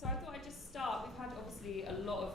So I thought I'd just start. We've had obviously a lot of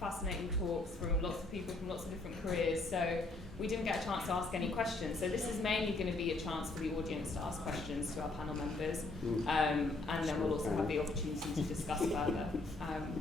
fascinating talks from lots of people from lots of different careers, so we didn't get a chance to ask any questions. So this is mainly going to be a chance for the audience to ask questions to our panel members, and then we'll also have the opportunity to discuss further.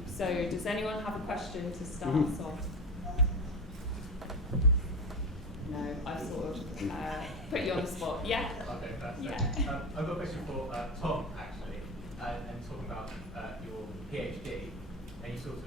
So does anyone have a question to start us off? No, I sort of put you on the spot. Yeah? Okay, perfect. Yeah. I've got a question for Tom, actually, and talking about your PhD, and you sort of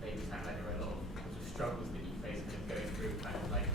maybe sound like there are a lot of sort of struggles that you face kind of going through kind of like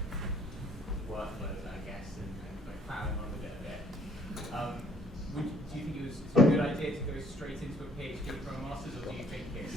workload, I guess, and like plowing on with it a bit. Do you think it's a good idea to go straight into a PhD from a master's, or do you think it's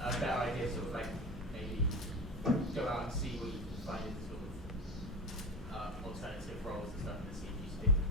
a better idea sort of like maybe go out and see what you can find in sort of alternative roles and stuff, and see if you stick with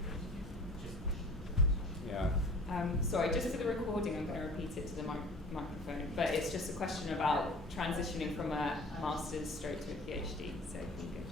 PhD? Sorry, just for the recording, I'm going to repeat it to the microphone, but it's just a question about transitioning from a master's straight to a PhD, so you're good.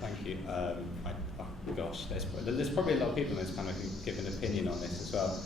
Thank you. Gosh, there's probably a lot of people in this panel who give an opinion on this as well.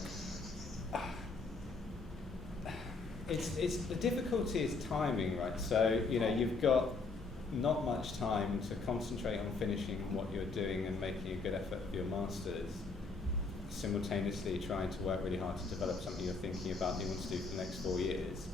It's the difficulty is timing, right? So you've got not much time to concentrate on finishing what you're doing and making a good effort for your masters, simultaneously trying to work really hard to develop something you're thinking about that you want to do for the next 4 years.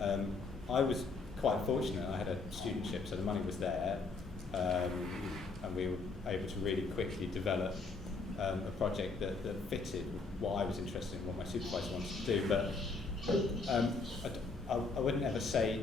I was quite fortunate. I had a studentship, so the money was there, and we were able to really quickly develop a project that fitted what I was interested in, what my supervisor wanted to do. But I wouldn't ever say,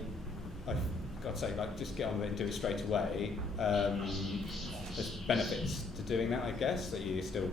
I've got to say, like, just get on with it and do it straight away. There's benefits to doing that, I guess, that you're still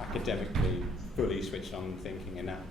academically fully switched on thinking in that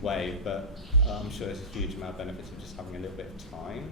way, but I'm sure there's a huge amount of benefits of just having a little bit of time,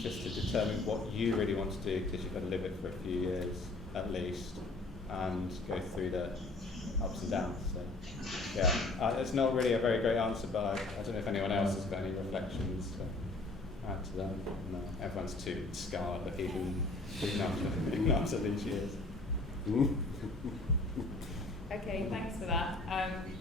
just to determine what you really want to do, because you've got to live it for a few years at least, and go through the ups and downs. So, yeah, it's not really a very great answer, but I don't know if anyone else has got any reflections to add to that. No, everyone's too scarred even after these years. Okay, thanks for that.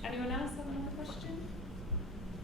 Anyone else have another question?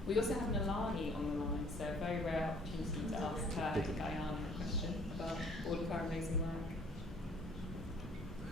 We also have Nelanie on the line, so a very rare opportunity to ask her in Guyana a question about all of her amazing work.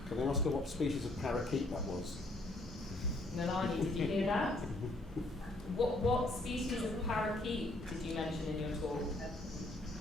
Can I ask her what species of parakeet that was? Nelanie, did you hear that? What species of parakeet did you mention in your talk?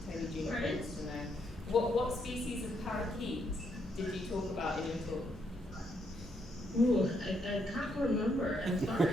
Maybe Juniper wants to know. What species of parakeet did you talk about in your talk? Ooh, I can't remember. I'm sorry.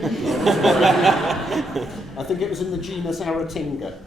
I think it was in the genus Aratinga.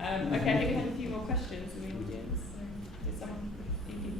Okay, I think we have a few more questions in the audience. Did someone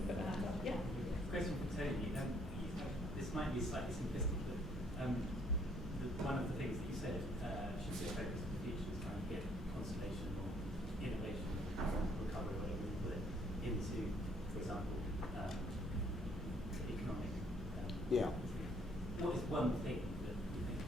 put their hand up? Yeah. Question for Tony. This might be slightly simplistic, but one of the things that you said should be a focus in the future is trying to get conservation or innovation, recovery, whatever you put it, into, for example, economic. Yeah. What is one thing that you think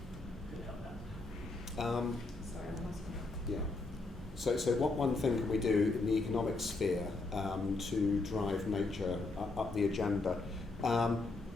could help that? Sorry, I'm asking. Yeah. So what one thing can we do in the economic sphere to drive nature up the agenda?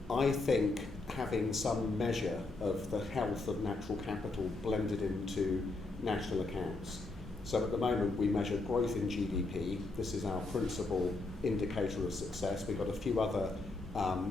I think having some measure of the health of natural capital blended into national accounts. So at the moment we measure growth in GDP. This is our principal indicator of success. We've got a few other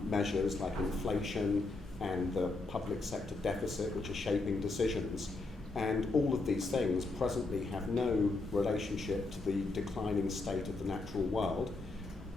measures like inflation and the public sector deficit, which are shaping decisions. And all of these things presently have no relationship to the declining state of the natural world.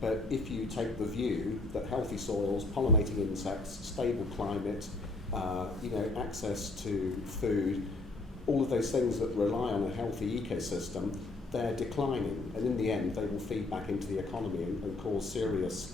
But if you take the view that healthy soils, pollinating insects, stable climate, access to food, all of those things that rely on a healthy ecosystem, they're declining. And in the end, they will feed back into the economy and cause serious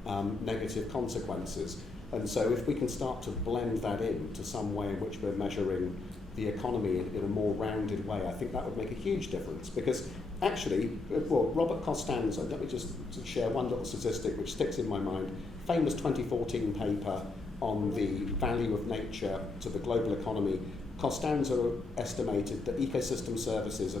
negative consequences. And so if we can start to blend that into some way in which we're measuring the economy in a more rounded way, I think that would make a huge difference. Because actually, Robert Costanza, let me just share one little statistic which sticks in my mind, famous 2014 paper on the value of nature to the global economy. Costanza estimated that ecosystem services are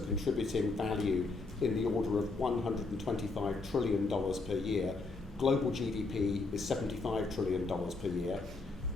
contributing value in the order of $125 trillion per year, global GDP is $75 trillion per year,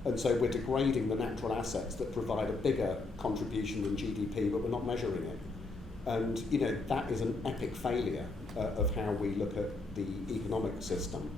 and so we're degrading the natural assets that provide a bigger contribution than GDP, but we're not measuring it. And that is an epic failure of how we look at the economic system.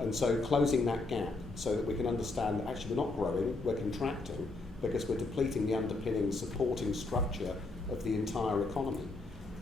And so closing that gap so that we can understand that actually we're not growing, we're contracting, because we're depleting the underpinning supporting structure of the entire economy.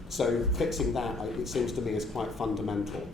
So fixing that, it seems to me, is quite fundamental.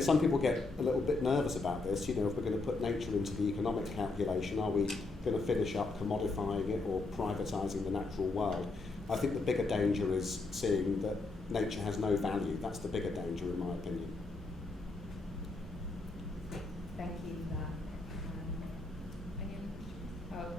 Some people get a little bit nervous about this. If we're going to put nature into the economic calculation, are we going to finish up commodifying it or privatising the natural world? I think the bigger danger is seeing that nature has no value. That's the bigger danger, in my opinion. Thank you for that. Any other questions? Oh,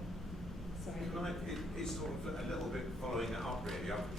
sorry. It's sort of a little bit following that up, really. I've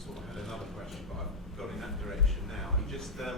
sort of had another question, but I've gone in that direction now. And just to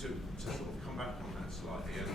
sort of come back on that slightly, and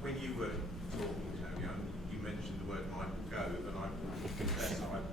when you were talking, Tony, you mentioned the word Michael Gove, and I confess I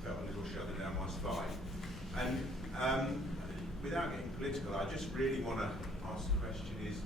felt a little shudder down my spine. And without getting political, I just really want to ask the question is,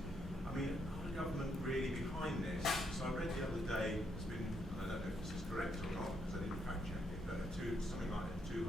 are the government really behind this? So I read the other day, it's been, I don't know if this is correct or not, because I didn't fact check it, but something like a £250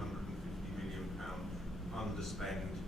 million underspend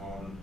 on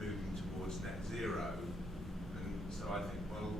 moving towards net zero. And so I think, well,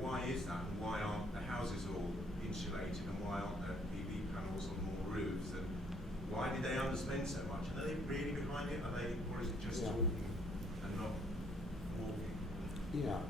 why is that? And why aren't the houses all insulated? And why aren't there PV panels on more roofs? And why did they underspend so much? Are they really behind it? Or is it just talking and not walking? Yeah.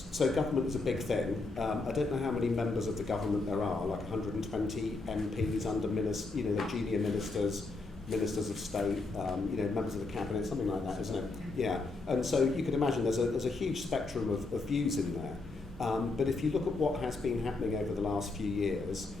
So government is a big thing. I don't know how many members of the government there are, like 120 MPs under the junior ministers, ministers of state, members of the cabinet, something like that, isn't it? Yeah. And so you can imagine there's a huge spectrum of views in there. But if you look at what has been happening over the last few years,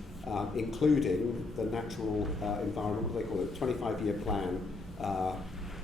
including the natural environment, what do they call it, 25-year plan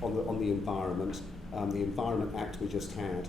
on the Environment Act we just had,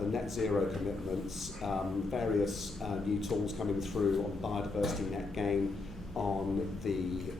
the net zero commitments, various new tools coming through on biodiversity net gain, on the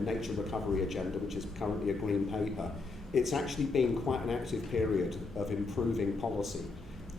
nature recovery agenda, which is currently a green paper. It's actually been quite an active period of improving policy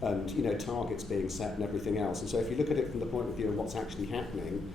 and targets being set and everything else. And so if you look at it from the point of view of what's actually happening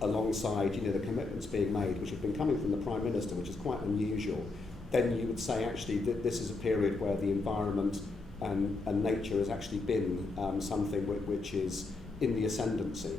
alongside the commitments being made, which have been coming from the Prime Minister, which is quite unusual, then you would say actually that this is a period where the environment and nature has actually been something which is in the ascendancy.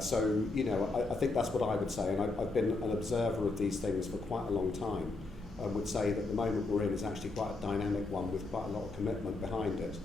So I think that's what I would say, and I've been an observer of these things for quite a long time, and would say that the moment we're in is actually quite a dynamic one with quite a lot of commitment behind it.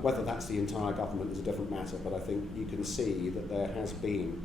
Whether that's the entire government is a different matter, but I think you can see that there has been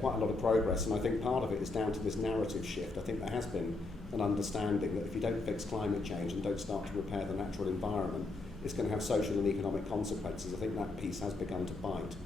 quite a lot of progress, and I think part of it is down to this narrative shift. I think there has been an understanding that if you don't fix climate change and don't start to repair the natural environment, it's going to have social and economic consequences. I think that piece has begun to bite.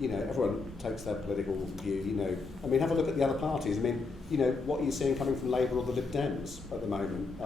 Everyone takes their political view, have a look at the other parties. What are you seeing coming from Labour or the Lib Dems at the moment?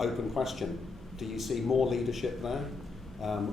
Open question. Do you see more leadership there?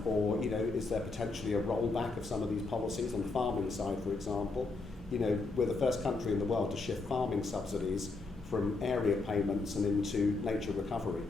Or is there potentially a rollback of some of these policies on the farming side, for example? We're the first country in the world to shift farming subsidies from area payments and into nature recovery.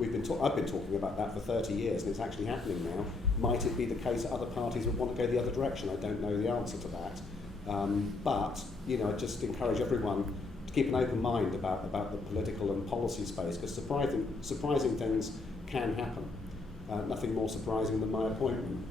I've been talking about that for 30 years, and it's actually happening now. Might it be the case that other parties would want to go the other direction? I don't know the answer to that. But I just encourage everyone to keep an open mind about the political and policy space, because surprising things can happen. Nothing more surprising than my appointment.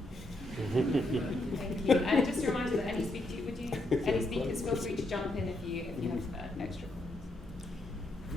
Thank you. And just a reminder that any speakers feel free to jump in if you have extra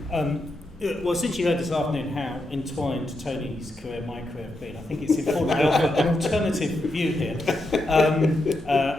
comments. Well, since you heard this afternoon how entwined Tony's career and my career have been, I think it's important to offer an alternative view here.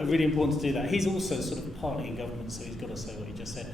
Really important to do that. He's also sort of partly in government, so he's got to say what he just said.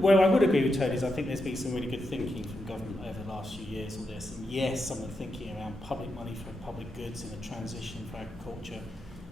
Where I would agree with Tony is I think there's been some really good thinking from government over the last few years on this. And yes, some of the thinking around public money for public goods in a transition for agriculture,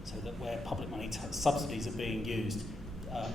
so that where public money subsidies are being used,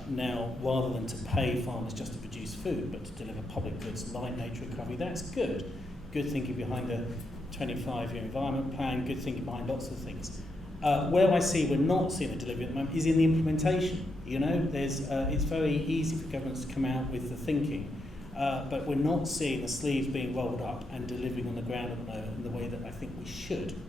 now, rather than to pay farmers just to produce food, but to deliver public goods like nature recovery, that's good. Good thinking behind the 25-year environment plan, good thinking behind lots of things. Where I see we're not seeing a delivery at the moment is in the implementation. You know, it's very easy for governments to come out with the thinking, but we're not seeing the sleeves being rolled up and delivering on the ground at the moment in the way that I think we should,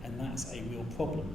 and that's a real problem.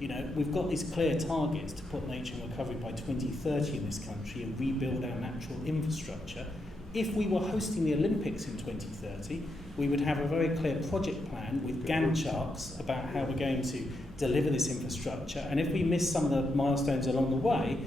You know, we've got these clear targets to put nature in recovery by 2030 in this country and rebuild our natural infrastructure. If we were hosting the Olympics in 2030, we would have a very clear project plan with Gantt charts about how we're going to deliver this infrastructure. And if we miss some of the milestones along the way,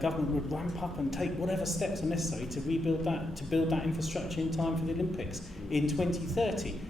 government would ramp up and take whatever steps are necessary to rebuild that, to build that infrastructure in time for the Olympics in 2030.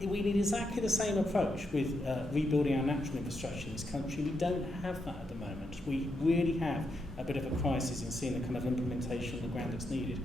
We need exactly the same approach with rebuilding our natural infrastructure in this country. We don't have that at the moment. We really have a bit of a crisis in seeing the kind of implementation on the ground that's needed.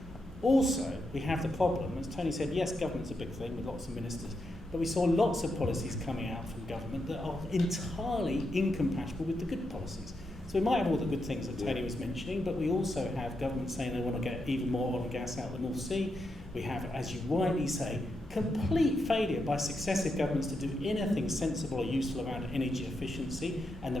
Also, we have the problem, as Tony said, yes, government's a big thing with lots of ministers, but we saw lots of policies coming out from government that are entirely incompatible with the good policies. So we might have all the good things that Tony was mentioning, but we also have government saying they want to get even more oil and gas out of the North Sea. We have, as you rightly say, complete failure by successive governments to do anything sensible or useful around energy efficiency, and the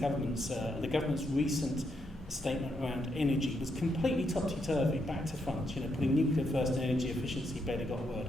government's recent statement around energy was completely topsy-turvy, back to front, you know, putting nuclear first and energy efficiency barely got a word.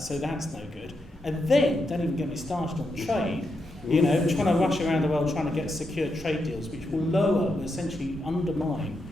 So that's no good. And then, don't even get me started on trade, you know, trying to rush around the world trying to get secure trade deals which will will essentially undermine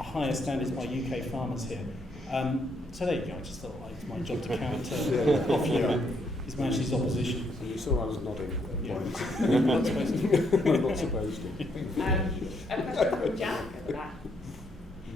higher standards by UK farmers here. So there you go, I just thought it's my job to counter off you His Majesty's opposition. So you saw I was nodding at Yeah. points. I'm not supposed to. I'm not supposed to. A question from Jack at the back.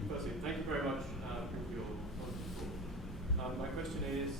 Firstly, thank you very much for your wonderful talk. My question is,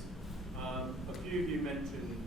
a few of you mentioned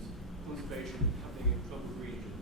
conservation happening in troubled regions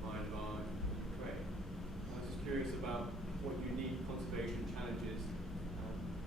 like Myanmar and Ukraine. I was just curious about what unique conservation challenges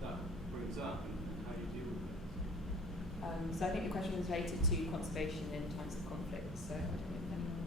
that brings up and how you deal with it. So I think the question was related to conservation in times of conflict. So I don't know if anyone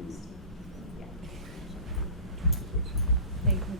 wants to. Yeah. Thank you.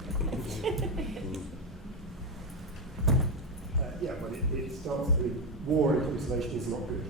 Yeah, well, it starts with war and conservation is not good.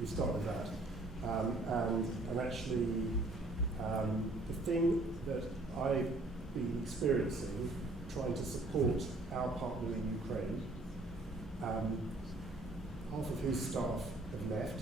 You start with that. And actually, the thing that I've been experiencing, trying to support our partner in Ukraine, half of whose staff have left,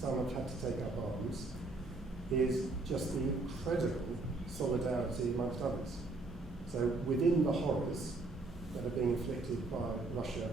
some have had to take up arms, is just the incredible solidarity amongst others. So within the horrors that are being inflicted by Russia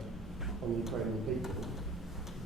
on the Ukrainian people,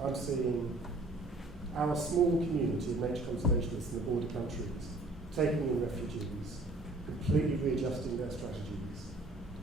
I'm seeing our small community of nature conservationists in the border countries taking in refugees, completely readjusting their strategies,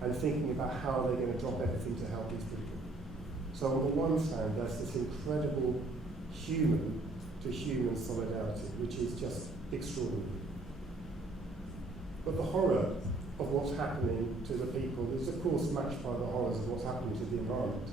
and thinking about how they're going to drop everything to help these people. So on the one hand, there's this incredible human-to-human solidarity, which is just extraordinary. But the horror of what's happening to the people is, of course, matched by the horrors of what's happening to the environment.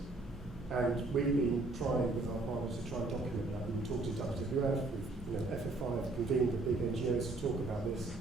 And we've been trying with our partners to try and document that and talk to WWF, FFI have convened the big NGOs to talk about this,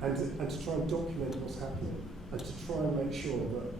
and to try and document what's happening, and to try and make sure that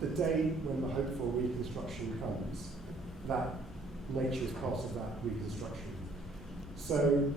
the day when the hoped for reconstruction comes, that nature is part of that reconstruction. So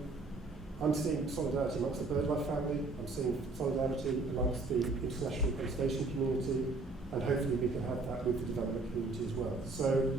I'm seeing solidarity amongst the BirdLife family, I'm seeing solidarity amongst the international conservation community, and hopefully we can have that with the development community as well. So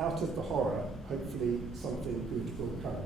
out of the horror, hopefully something good will come.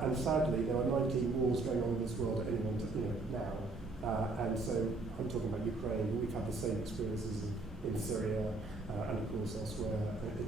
And sadly, there are 19 wars going on in this world at any one now. And so I'm talking about Ukraine, but we've had the same experiences in Syria and of course elsewhere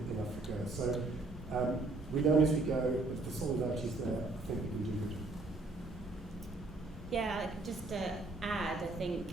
in Africa. So we learn as we go, if the solidarity is there, I think we can do good. Yeah, just to add, I think,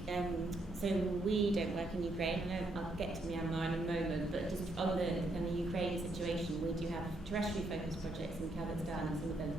so we don't work in Ukraine, and I'll get to Myanmar in a moment, but just on the Ukraine situation, we do have terrestrially focused projects in Kazakhstan and some of the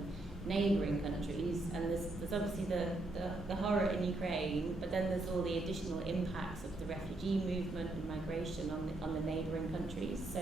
neighbouring countries, and there's obviously the horror in Ukraine, but then there's all the additional impacts of the refugee movement and migration on the neighbouring countries. So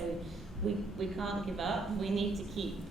we can't give up. We need to keep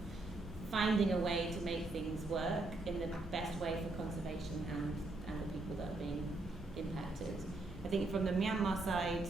finding a way to make things work in the best way for conservation and the people that are being impacted. I think from the Myanmar side,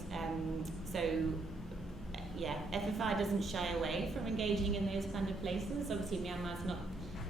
FFI doesn't shy away from engaging in those kind of places. Obviously Myanmar's not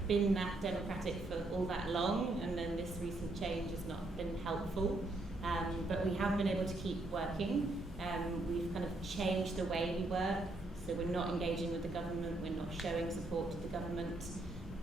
been that democratic for all that long, and then this recent change has not been helpful. But we have been able to keep working. We've kind of changed the way we work, so we're not engaging with the government, we're not showing support to the government,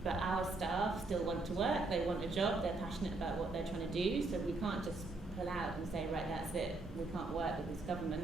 but our staff still want to work, they want a job, they're passionate about what they're trying to do, so we can't just pull out and say, right, that's it, we can't work with this government.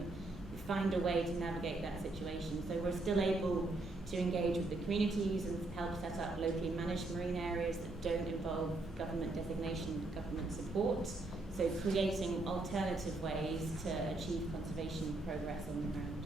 We find a way to navigate that situation. So we're still able to engage with the communities and help set up locally managed marine areas that don't involve government designation, government support. So creating alternative ways to achieve conservation progress on the ground.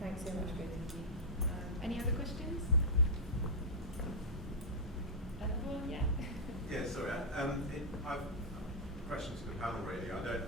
Thanks so much, both of you. Any other questions? Everyone? Yeah. Yeah, sorry. I've questions to the panel really. I don't.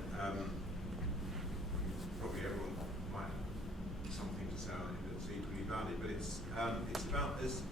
Probably everyone might have something to say on it that's equally valid, but it's about as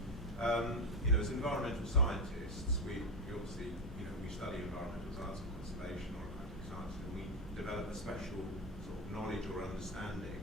as environmental scientists, we obviously we study environmental science and conservation or aquatic science, and we develop a special sort of knowledge or understanding,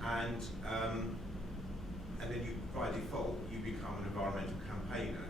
and then you by default you become an environmental campaigner.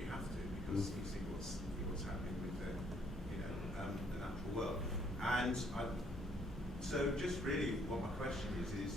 You have to, because you see what's happening with the the natural world. And so just really what my question is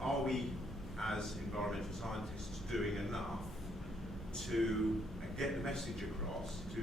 are we as environmental scientists doing enough to get the message across to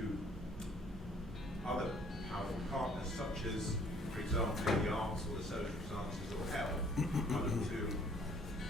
other powerful partners, such as, for example, in the arts or the social sciences or health,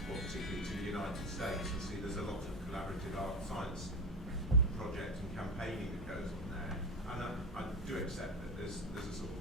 particularly to the United States, and see there's a lot of collaborative art science project and campaigning that goes on there. And I do accept that there's a sort of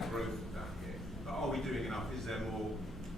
a growth of that here. But are we doing enough? Is there more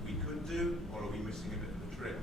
we could do, or are we missing a bit of the trick?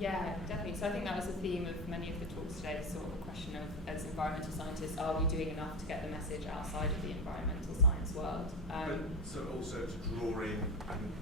Yeah, definitely. So I think that was the theme of many of the talks today, sort of a question of, as environmental scientists, are we doing enough to get the message outside of the environmental science world? But so also to draw in and